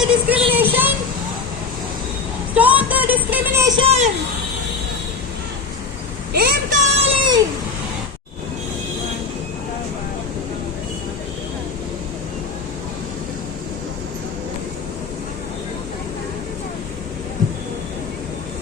the discrimination. Stop the discrimination. ఏం కావాలి?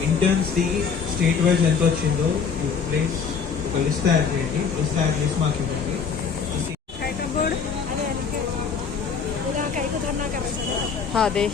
Interns the state wise ఎంత వచ్చిందో ప్లీజ్ ఒక లిస్ట్ తయారు చేయండి. లిస్ట్ తయారు చేసి మాకు ఇవ్వండి. అదే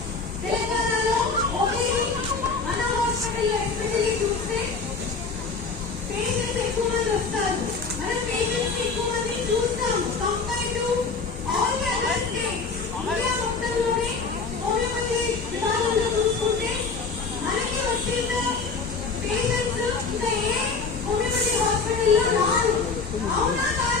అవునా